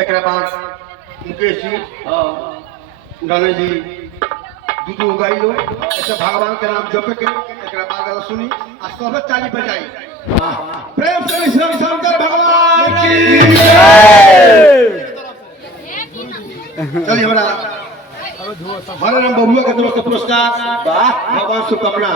एक बाद मुकेश जी गाने जी दूधू उगाई लो ऐसे भगवान के नाम जप के एक बाद सुनी आ सब ताली बजाई प्रेम से श्री शंकर भगवान की चलिए हमारा हमारे नाम बबुआ के तरफ से पुरस्कार भगवान शुभकामना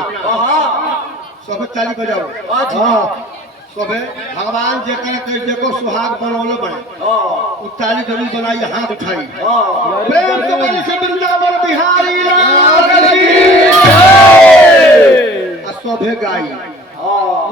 सब ताली बजाओ सबे भगवान जे करे देखो सुहाग बनौले बने ताली जरूर बनाई हाथ उठाई प्रेम से बोली से वृंदावन बिहारी लाल की सबे गाई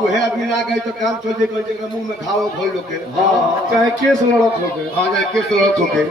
उहे बिना गई तो काम छोड़ दे कोई जगह मुंह में घाव भोल लोके चाहे केस लड़त होके हां चाहे केस लड़त होके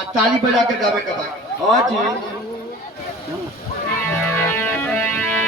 आ ताली बजा के गावे के बाद हां जी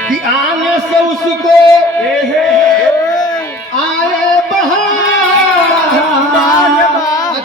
कि आने से उसको आए बहार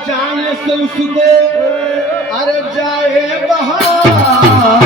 जाने से उसको अरे जाए बहार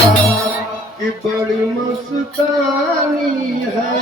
कि बड़ी मस्तानी है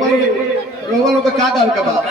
मेरी रोबल को क्या कर के बाद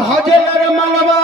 भजे रे मनवा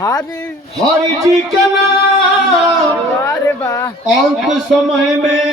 हरि जी के नाम अरे वाह अंत समय में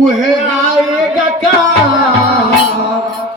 उहे आएगा का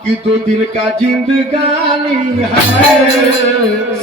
कि 2 दिन का जिंदगानी है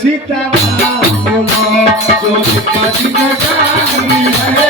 सीताराम बोलो 2 दिन का जिंदगानी है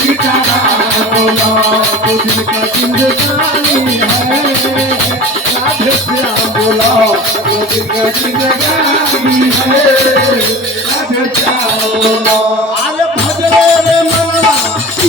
सीताराम बोलो 2 दिन का जिंदगानी है राधे श्याम बोलो 2 दिन का जिंदगानी है राधे श्याम बोलो अरे भजरे रे मनवा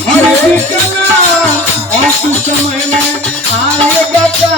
हरि जी का नाम अंत समय में आएगा का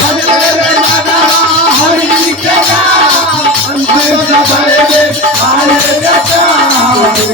भजरे रे मनवा हरि जी का नाम अंत समय में आएगा का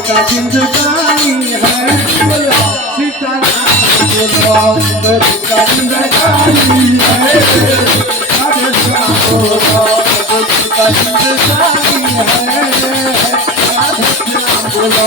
का जिंदगानी है सीताराम बोलो का जिंदगानी है राधे श्याम बोलो का जिंदगानी है राधे श्याम बोलो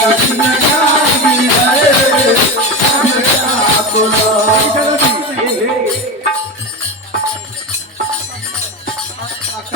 का जिंदगानी है राधे श्याम बोलो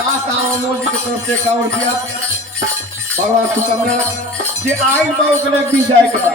आकाश मोदी की तरफ से काउंट किया भगवान शुभकामना जे आई बाबू के लिए जाए के बाद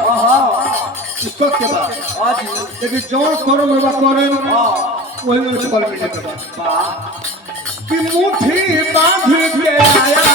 इसको के बाद लेकिन जो करो मेरा करे वही में फल मिले के बाद कि मुट्ठी बांध के आया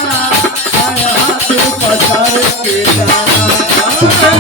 हाथ पसार के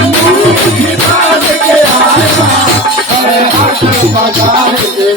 मुट्ठी बांध के आया हाथ पसार के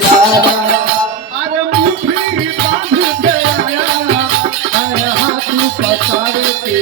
अरे मुट्ठी बांध के आया हाथ पसार के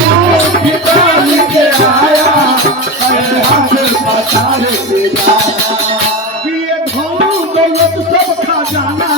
मुट्ठी बांध के आया हाथ पसार के दौलत सब खा जाना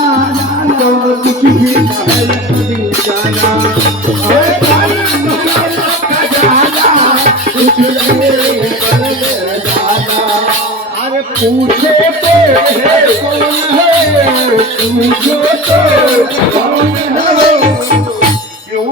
दौलत कुछ भी नहीं जाना कुछ नहीं अरे पूछे तो कौन है पूछो तो कौन है क्यों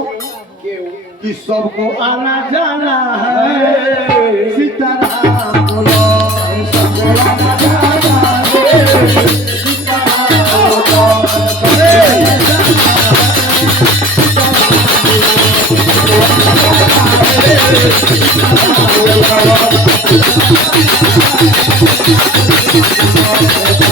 कि सबको आना जाना है सीताराम बोलो सबको आना जाना है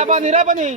Apa nih? Apa nih?